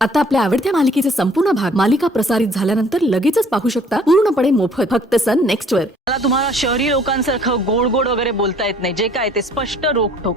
आता आपल्या आवडत्या मालिकेचे संपूर्ण भाग मालिका प्रसारित झाल्यानंतर लगेचच पाहू शकता पूर्णपणे मोफत फक्त सन नेक्स्ट वर। मला तुम्हाला शहरी लोकांसारखं गोड गोड वगैरे बोलता येत नाही, जे काय ते स्पष्ट रोखठोक।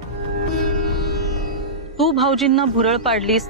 तू भाऊजींना भुरळ पाडलीस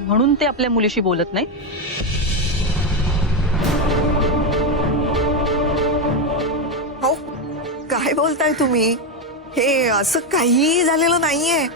म्हणून ते आपल्या मुलीशी बोलत नाही। हो, काय बोलताय तुम्ही? हे असं काहीही झालेलं नाहीये।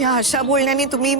या अशा बोलण्याने तुम्ही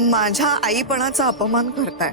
माझ्या आईपणाचा अपमान करताय।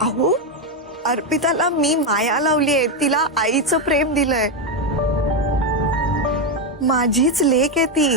अहो, अर्पिताला मी माया लावलीये, तिला आईचं प्रेम दिलंय, माझीच लेक आहे ती।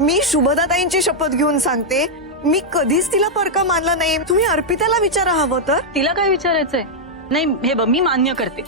मी शुभदाताईंची शपथ घेऊन सांगते, मी कधीच तिला परका मानला नाही। तुम्ही अर्पिताला विचारा हवं तर। तिला काय विचारायचंय? नाही हे बघ, मी मान्य करते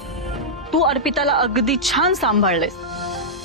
तू अर्पिताला अगदी छान सांभाळलेस,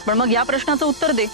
पण मग या प्रश्नाचं उत्तर दे,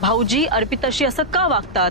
भाऊजी अर्पिताशी असं का वागतात?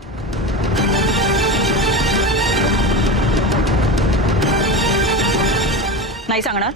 नाही सांगणार?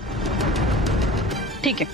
ठीक आहे,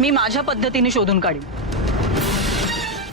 मी माझ्या पद्धतीने शोधून काढीन,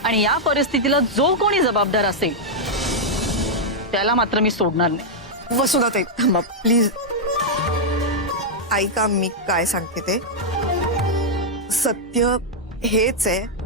आणि या परिस्थितीला जो कोणी जबाबदार असेल त्याला मात्र मी सोडणार नाही। वसुधाताई थांबा प्लीज, ऐका मी काय सांगते ते। सत्य हेच आहे,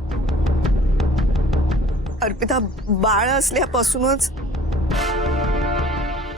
अर्पिता बाळ असल्यापासूनच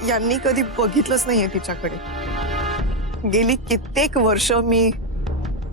यांनी कधी बघितलंच नाहीये तिच्याकडे। गेली कित्येक वर्ष मी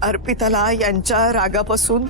अर्पिताला यांच्या रागापासून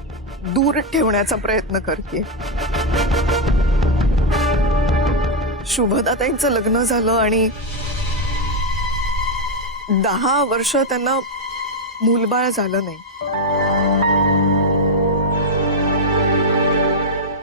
दूर ठेवण्याचा प्रयत्न करते। शुभदाताईंचं लग्न झालं आणि 10 वर्ष त्यांना मूलबाळ झालं नाही,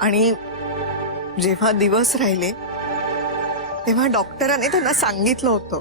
आणि जेव्हा दिवस राहिले तेव्हा डॉक्टरांनी त्यांना सांगितलं होतं।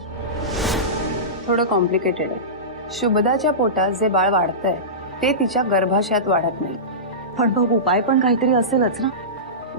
थोडं कॉम्प्लिकेटेड आहे। शुभदाच्या पोटात जे बाळ वाढतंय ते तिच्या गर्भाशयात वाढत नाही। पण बघ, उपाय पण काहीतरी असेलच ना?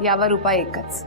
यावर उपाय एकच,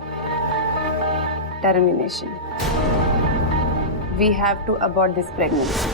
termination. We have to abort this pregnancy.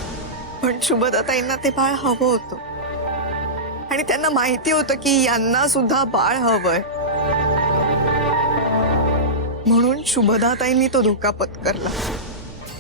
पण शुभदाताईंना ते बाळ हवं होतं, आणि त्यांना माहिती होतं की यांना सुद्धा बाळ हवंय, म्हणून शुभदाताईंनी तो धोका पत्करला।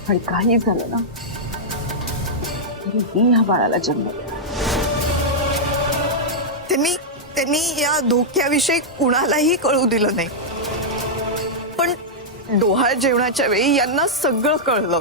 पण काही झालं ना तरी मी ह्या बाळाला जन्म दिला। त्यांनी या धोक्याविषयी कुणालाही कळू दिलं नाही, पण डोहाळ जेवणाच्या वेळी यांना सगळं कळलं।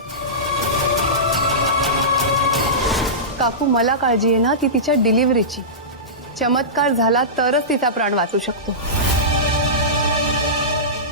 काकू, मला काळजी आहे ना ती तिच्या डिलिव्हरीची। चमत्कार झाला तरच तिचा प्राण वाचू शकतो।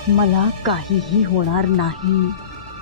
मला काहीही होणार नाही।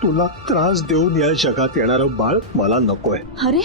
तुला त्रास देऊन या जगात येणारं बाळ मला नकोय। अरे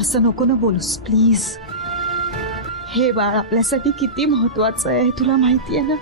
असं नको ना बोलूस प्लीज। हे बाळ आपल्यासाठी किती महत्वाचं आहे तुला माहिती आहे ना?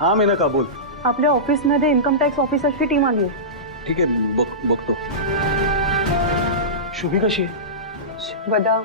हा मेनका बोल। आपल्या ऑफिसमध्ये इन्कम टॅक्स ऑफिसरची टीम आली आहे। ठीक आहे, बघतो। शुभी कशी आहे? बदा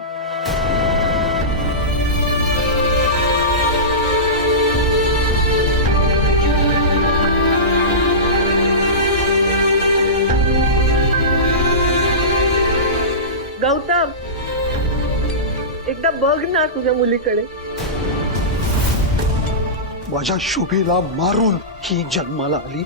गौतम, एकदा बघ ना तुझ्या मुलीकडे। माझ्या शुभीला मारून ही जन्माला आली,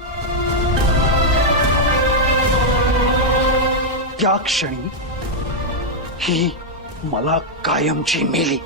त्या क्षणी ही मला कायमची मेली।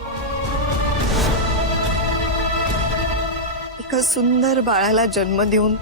एका सुंदर बाळाला जन्म देऊन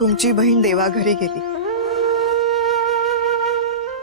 तुमची बहीण देवाघरी गेली,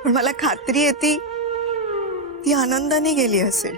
पण मला खात्री येते ती आनंदाने गेली असेल।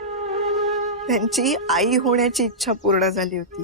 त्यांची आई होण्याची इच्छा पूर्ण झाली होती।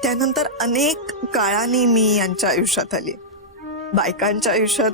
त्यानंतर अनेक काळाने मी यांच्या आयुष्यात आली। बायकांच्या आयुष्यात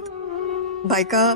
बायका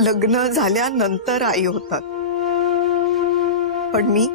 लग्न झाल्यानंतर आई होतात, पण मी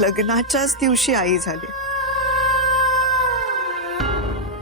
लग्नाच्याच दिवशी आई झाली।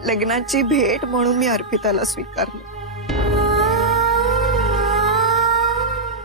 लग्नाची भेट म्हणून मी अर्पिताला स्वीकारलं।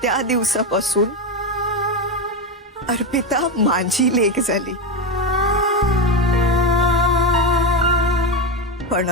त्या दिवसापासून अर्पिता माझी लेक झाली। पण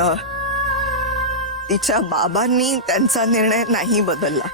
तिच्या बाबांनी त्यांचा निर्णय नाही बदलला.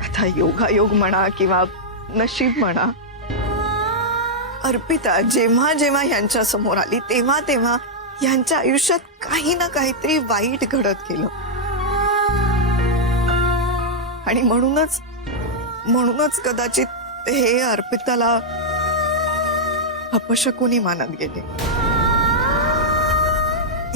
आता योगायोग म्हणा किंवा नशीब म्हणा, अर्पिता जेव्हा जेव्हा यांच्या समोर आली तेव्हा तेव्हा यांच्या आयुष्यात काही ना काहीतरी वाईट घडत गेलं. आणि म्हणूनच कदाचित हे अर्पिताला अपशकुनी मानत गेले.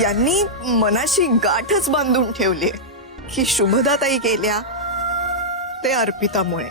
यांनी मनाशी गाठच बांधून ठेवली की शुभदाताई गेल्या ते अर्पितामुळे.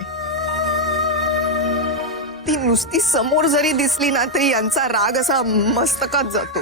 ती नुसती समोर जरी दिसली ना तरी यांचा राग असा मस्तकात जातो.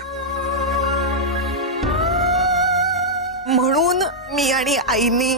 म्हणून मी आणि आईनी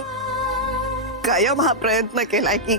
कायम हा प्रयत्न केलाय की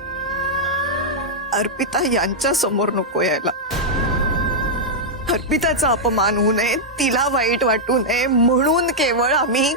अर्पिता यांच्या समोर नको यायला. अर्पिताचा अपमान होऊ नये, तिला वाईट वाटू नये म्हणून केवळ आम्ही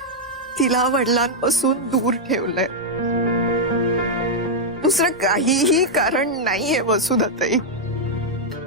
तिला वडिलांपासून दूर ठेवलंय. दुसरं काहीही कारण नाहीये वसुधाताई.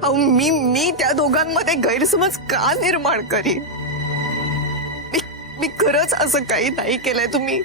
अहो मी त्या दोघांमध्ये गैरसमज का निर्माण करीन? मी खरंच असं काही नाही केलंय. तुम्ही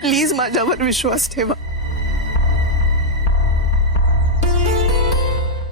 प्लीज माझ्यावर विश्वास ठेवा.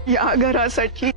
या घरासाठी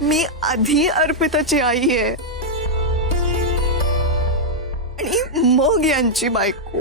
मी आधी अर्पिताची आई आहे आणि मग यांची बायको.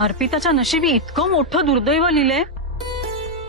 अर्पिताच्या नशिबी इतकं मोठं दुर्दैव लिहिलंय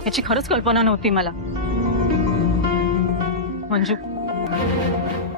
याची खरंच कल्पना नव्हती मला. मंजू,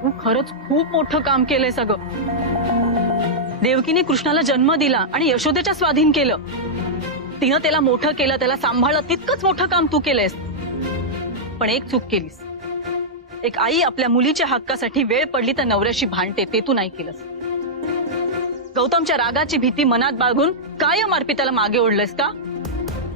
तू खरंच खूप मोठं काम केलंय सगळं. देवकीने कृष्णाला जन्म दिला आणि यशोदेच्या स्वाधीन केलं. तिनं त्याला मोठं केलं, त्याला सांभाळलं. तितकंच मोठं काम तू केलंयस. पण एक चूक केलीस. एक आई आपल्या मुलीच्या हक्कासाठी वेळ पडली तर नवऱ्याशी भांडते, ते तू नाही केलंस. गौतमच्या रागाची भीती मनात बाळगून कायम अर्पिताला मागे ओढलंस का?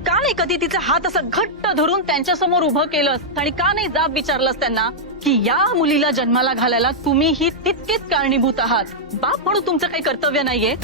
का नाही कधी तिचा हात असा घट्ट धरून त्यांच्या समोर उभं केलंस? आणि का नाही जाब विचारलंस त्यांना की या मुलीला जन्माला घालायला तुम्ही ही तितकीच कारणीभूत आहात? बाप म्हणून तुमचं काही कर्तव्य नाहीये?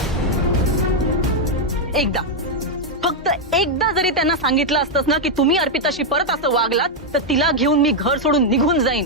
फक्त एकदा जरी त्यांना सांगितलं असतंस ना की तुम्ही अर्पिताशी परत असं वागलात तर तिला घेऊन मी घर सोडून निघून जाईन.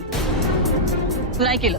तू नाही केलं.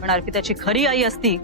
पण अर्पिताची खरी आई असती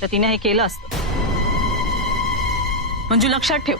तर तिने हे केलं असतं. म्हणजे लक्षात ठेव,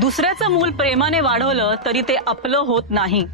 दुसऱ्याचं मूल प्रेमाने वाढवलं तरी ते आपलं होत नाही.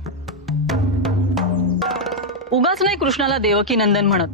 उगाच नाही कृष्णाला देवकी नंदन म्हणत,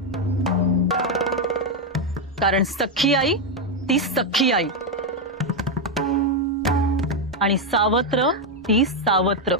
कारण सख्खी आई ती सख्खी आई आणि सावत्र ती सावत्र.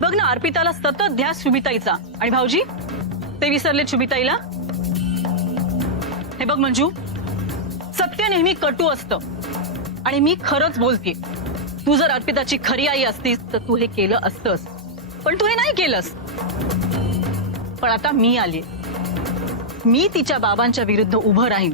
बघ ना, अर्पिताला सतत ध्यास शुभिताईचा. आणि भाऊजी ते विसरले शुभिताईला. हे बघ मंजू, सत्य नेहमी कटू असतं आणि मी खरंच बोलते. तू जर अर्पिताची खरी आई असतीस तर तू हे केलं असतंस, पण तू हे नाही केलंस. पण आता मी आली. मी तिच्या बाबांच्या विरुद्ध उभं राहीन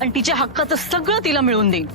आणि तिच्या हक्काचं सगळं तिला मिळवून देईन.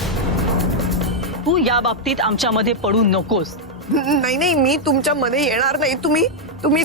तू या बाबतीत आमच्यामध्ये पडू नकोस. नाही, मी तुमच्या मध्ये येणार नाही.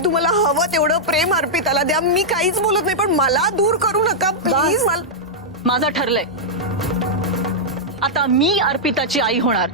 तुम्हाला हवं तेवढं प्रेम अर्पिताला द्या. मी काहीच बोलत नाही, पण मला दूर करू नका प्लीज. माझं ठरलंय. आता मी अर्पिताची आई होणार.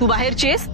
तू बाहेरचीस,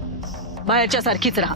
बाहेरच्या सारखीच राहा.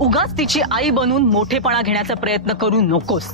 उगाच तिची आई बनून मोठेपणा घेण्याचा प्रयत्न करू नकोस.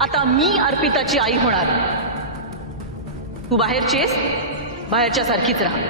आता मी अर्पिताची आई होणार. तू बाहेरचीस, बाहेरच्या सारखीच राहा.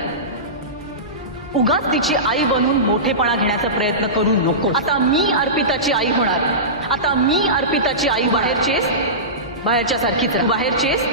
उगाच तिची आई बनून मोठेपणा घेण्याचा प्रयत्न करू नको. आता मी अर्पिताची आई होणार. आता मी अर्पिताची आई. बाहेरचीस, बाहेरच्या सारखीच राहा. बाहेरचीस,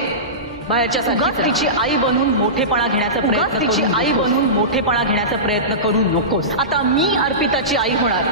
बाहेरच्या सारखीच. तिची आई बनून मोठेपणा घेण्याचा प्रयत्न, तिची आई बनून मोठेपणा घेण्याचा प्रयत्न करू नकोस. आता मी अर्पिताची आई होणार.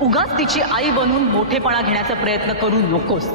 उगाच तिची आई बनून मोठेपणा घेण्याचा प्रयत्न करू नकोस.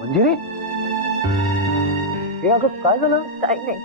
मंजिरी, हे अगं काय झालं? काही नाही.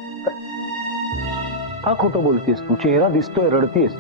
का खोटं बोलतेस तू? चेहरा दिसतोय, रडतेस.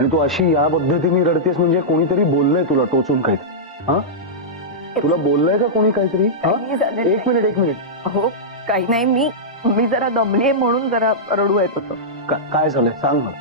आणि तू अशी या पद्धतीने रडतेस म्हणजे कोणीतरी बोललंय तुला टोचून काहीतरी. हा, तुला बोललंय का कोणी काहीतरी? हा? एक मिनिट. हो काही नाही, मी जरा दमलीये म्हणून जरा रडू येत होतं. काय झालंय सांग मला.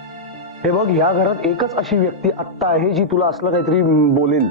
हे बघ, ह्या घरात एकच अशी व्यक्ती आत्ता आहे जी तुला असलं काहीतरी बोलेल.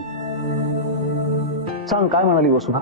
सांग काय म्हणाली वसुधा?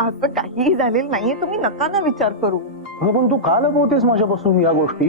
असं काहीही झालेलं नाहीये, तुम्ही नका ना विचार करू. हो, पण तू का लपवतेस माझ्यापासून या गोष्टी?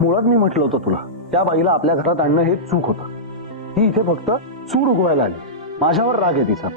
मुळात मी म्हटलं होतं तुला, त्या बाईला आपल्या घरात आणणं हे चूक होतं. ती इथे फक्त सूड उगवायला आली. माझ्यावर राग आहे तिचा,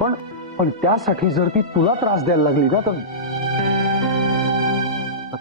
पण त्यासाठी जर ती तुला त्रास द्यायला लागली ना, तर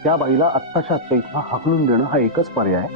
त्या बाईला आत्ताच्या आत्ता इथं हाकलून देणं हा एकच पर्याय आहे.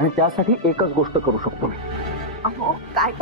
आणि त्यासाठी एकच गोष्ट करू शकतो मी. अहो काय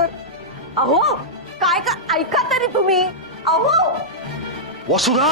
ऐका तरी तुम्ही. अहो वसुधा,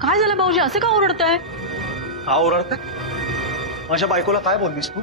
काय झालं भाऊजी, असे का ओरडताय? का ओरडते? माझ्या बायकोला काय बोललीस तू?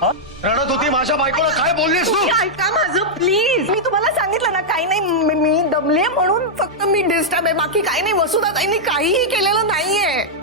हा? रडत होती माझ्या बायकोला काय बोललीस तू? ऐका माझं प्लीज. मी तुम्हाला सांगितलं ना काही नाही, मी दमले म्हणून फक्त मी डिस्टर्ब आहे, बाकी काही नाही. वसुधा ताईंनी काहीही केलेलं नाहीये.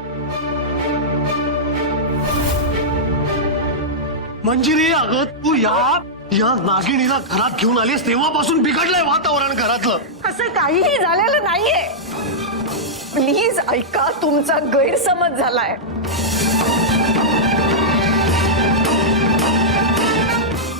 मंजिरी, अगं तू या नागिणीला घरात घेऊन आलीस तेव्हापासून बिघडलंय वातावरण घरातलं. असं काहीही झालेलं नाहीये. प्लीज ऐका, तुमचा गैरसमज झालाय.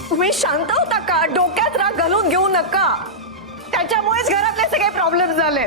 तुम्ही शांत होता का? डोक्यात राग घालून घेऊ नका. त्याच्यामुळेच घरातले सगळे प्रॉब्लेम झाले.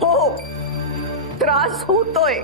हो, त्रास होतोय.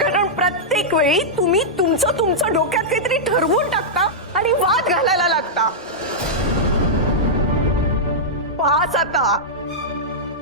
कारण प्रत्येक वेळी तुम्ही तुमचं डोक्यात काहीतरी ठरवून टाकता आणि वाद घालायला लागता. पाच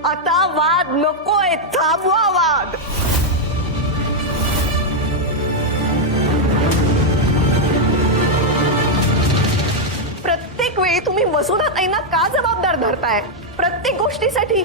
आता वाद नकोय, थांबवा वाद. प्रत्येक वेळी तुम्ही वसुधा ताईंना का जबाबदार धरताय प्रत्येक गोष्टीसाठी?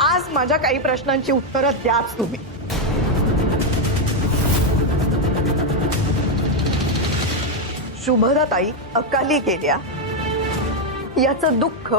आज माझ्या काही प्रश्नांची उत्तरं द्याच तुम्ही. शुभदा ताई अकाली गेल्या याचं दुःख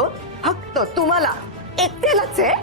फक्त तुम्हाला एकट्यालाच आहे?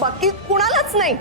बाकी कुणालाच नाही?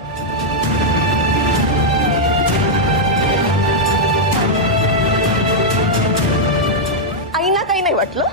आईना काही नाही वाटलं?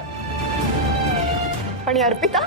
आणि अर्पिता,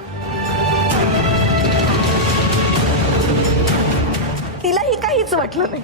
तिलाही काहीच वाटलं नाही.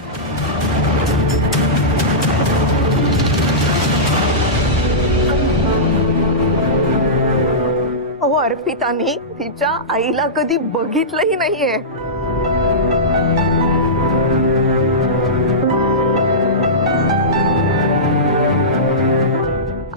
अहो, अर्पिताने तिच्या आईला कधी बघितलंही नाहीये.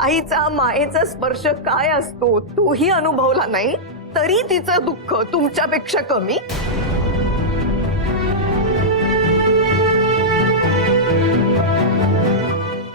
आईचा मायेचा स्पर्श काय असतो तोही अनुभवला नाही, तरी तिचं दुःख तुमच्यापेक्षा कमी?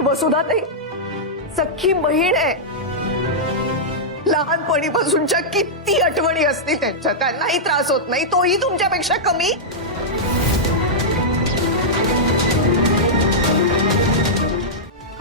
वसुधा ताई सख्खी बहीण आहे. लहानपणीपासूनच्या किती आठवणी असतील त्यांच्या, त्यांनाही त्रास होत नाही, तोही तुमच्यापेक्षा कमी?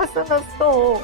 असं नसतो.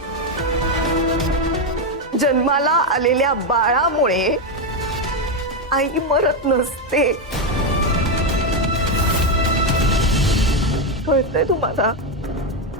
जन्माला आलेल्या बाळामुळे आई मरत नसते. कळतंय तुम्हाला?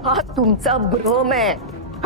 हा तुमचा भ्रम आहे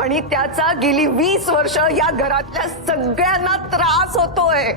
आणि त्याचा गेली 20 वर्ष या घरातल्या सगळ्यांना त्रास होतोय.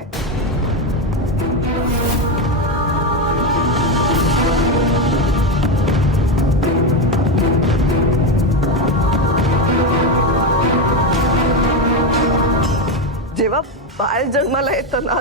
जेव्हा बाळ जन्माला येतं ना,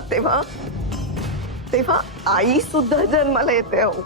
तेव्हा आई सुद्धा जन्माला येते. अहो,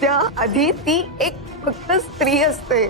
त्या आधी ती एक फक्त स्त्री असते.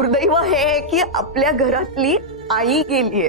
दुर्दैव हे आहे की आपल्या घरातली आई गेलीये,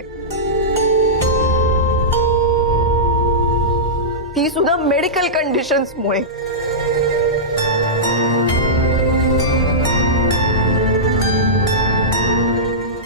ती सुद्धा मेडिकल कंडिशन्स मुळे.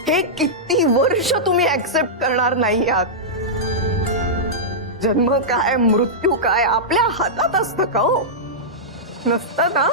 हे किती वर्ष तुम्ही ऍक्सेप्ट करणार नाही आहात? जन्म काय मृत्यू काय आपल्या हातात असतं का हो? नसतं ना.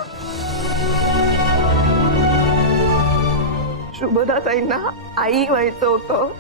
शुभदाताईंना आई व्हायचं होतं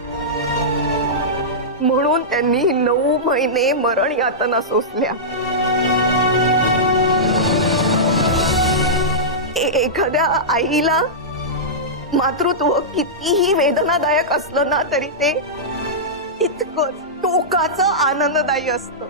म्हणून त्यांनी 9 महिने मरण यातना सोसल्या. एखाद्या आईला मातृत्व कितीही वेदनादायक असलं ना तरी ते इतकंच टोकाचं आनंददायी असतं.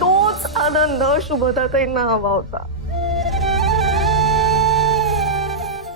तोच आनंद शुभदाताईंना हवा होता.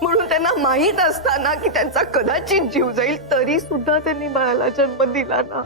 म्हणून त्यांना माहित असताना की त्यांचा कदाचित जीव जाईल तरी सुद्धा त्यांनी बाळाला जन्म दिला ना.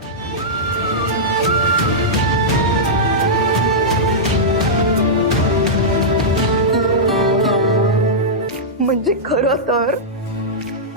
म्हणजे खरं तर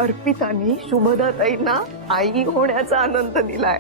अर्पितानी शुभदाताईंना आई होण्याचा आनंद दिलाय.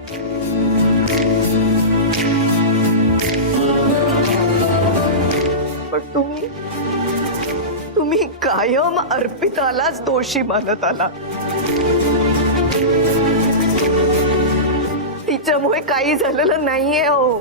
पण तुम्ही कायम अर्पितालाच दोषी मानत आला. तिच्यामुळे काही झालेलं नाहीये हो.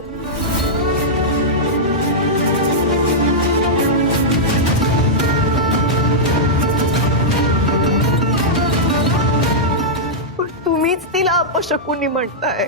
पण तुम्हीच तिला अपशकुनी म्हणताय.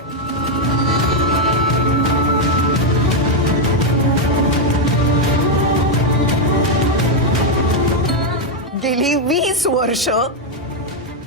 गेली 20 वर्ष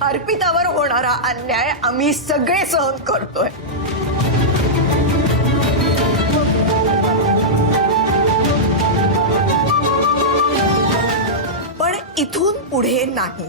अर्पितावर होणारा अन्याय आम्ही सगळे सहन करतोय. पण इथून पुढे नाही.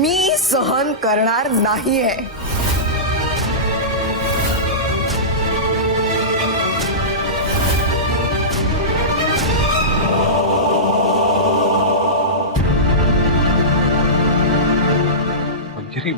मी सहन करणार नाहीये.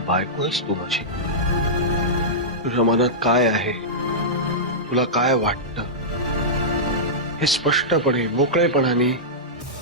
बायकोच तू माझी. तुझ्या मनात काय आहे, तुला काय वाटतं हे स्पष्टपणे मोकळेपणाने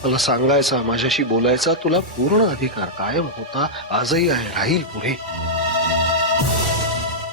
मला सांगायचा, माझ्याशी बोलायचा तुला पूर्ण अधिकार कायम होता, आजही आहे, राहील पुढे.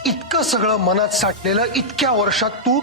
इतकं सगळं मनात साठलेलं इतक्या वर्षात तू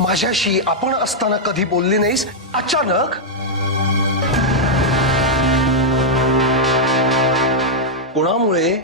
माझ्याशी आपण असताना कधी बोलली नाहीस. अचानक कोणामुळे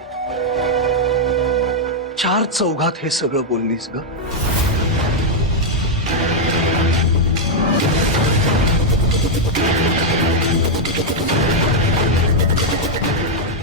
4 चौघात हे सगळं बोललीस ग?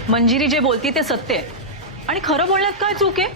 मंजिरी जे बोलती ते सत्य आहे आणि खरं बोलण्यात काय चूक आहे?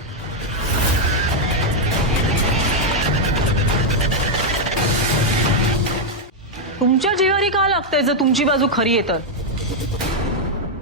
तुमच्या जिवारी का लागतंय जर तुमची बाजू खरी आहे तर?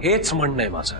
हेच म्हणणं आहे माझं.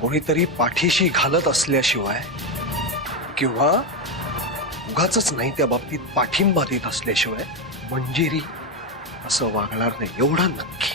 कोणीतरी पाठीशी घालत असल्याशिवाय किंवा उगाचच नाही त्या बाबतीत पाठिंबा देत असल्याशिवाय मंजिरी असं वागणार नाही, एवढा नक्की.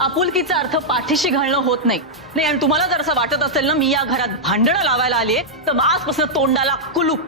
आपुलकीचा अर्थ पाठीशी घालणं होत नाही. आणि तुम्हाला जर असं वाटत असेल ना मी या घरात भांडणं लावायला आलीये तर आजपासून तोंडाला कुलूप.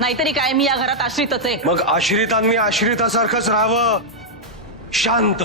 नाहीतरी काय मी या घरात आश्रितच आहे. मग आश्रितांनी आश्रितासारखंच राहावं, शांत.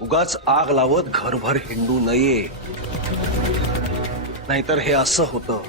उगाच आग लावत घरभर हिंडू नये, नाहीतर हे असं होतं.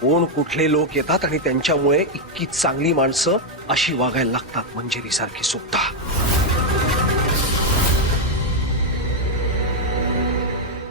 कोण कुठले लोक येतात आणि त्यांच्यामुळे इतकी चांगली माणसं अशी वागायला लागतात, मंजिरी सारखी सुद्धा.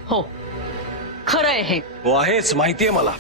हो खरं आहे हे. हो आहेच, माहितीये मला.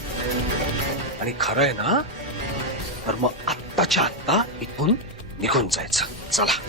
आणि खरं आहे ना, तर मग आत्ताच्या आत्ता इथून निघून जायचं. चला.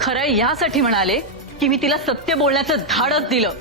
खरं सरळ यासाठी म्हणाले की मी तिला सत्य बोलण्याचं धाडच दिलं.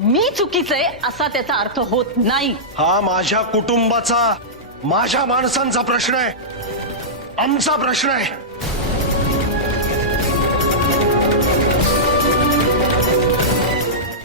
मी चुकीचं आहे असा त्याचा अर्थ होत नाही. हा माझ्या कुटुंबाचा, माझ्या माणसांचा प्रश्न आहे, आमचा प्रश्न आहे.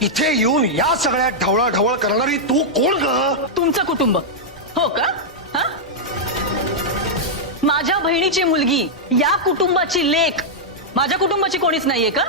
इथे येऊन या सगळ्या ढवळाढवळ करणारी तू कोण ग? तुमचं कुटुंब हो का? हा? माझ्या बहिणीची मुलगी, या कुटुंबाची लेक, माझ्या कुटुंबाची कोणीच नाहीये का?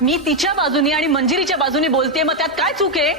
मी तिच्या बाजूने आणि मंजिरीच्या बाजूने बोलते, मग त्यात काय चूक आहे?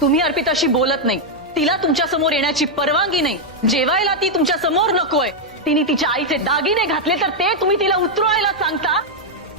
तुम्ही अर्पिताशी बोलत नाही, तिला तुमच्या समोर येण्याची परवानगी नाही, जेवायला ती तुमच्या समोर नकोय, तिने तिच्या आईचे दागिने घातले तर ते तुम्ही तिला उतरवायला सांगता,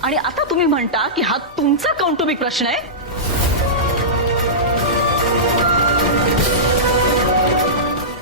आणि आता तुम्ही म्हणता की हा तुमचा कौटुंबिक प्रश्न आहे.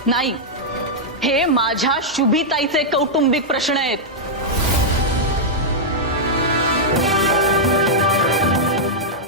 नाही, हे माझ्या शुभीताईचे कौटुंबिक प्रश्न आहेत.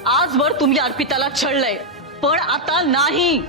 आजवर तुम्ही अर्पिताला छळलंय, पण आता नाही.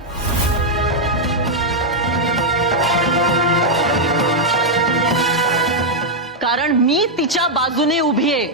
कारण मी तिच्या बाजूने उभी आहे.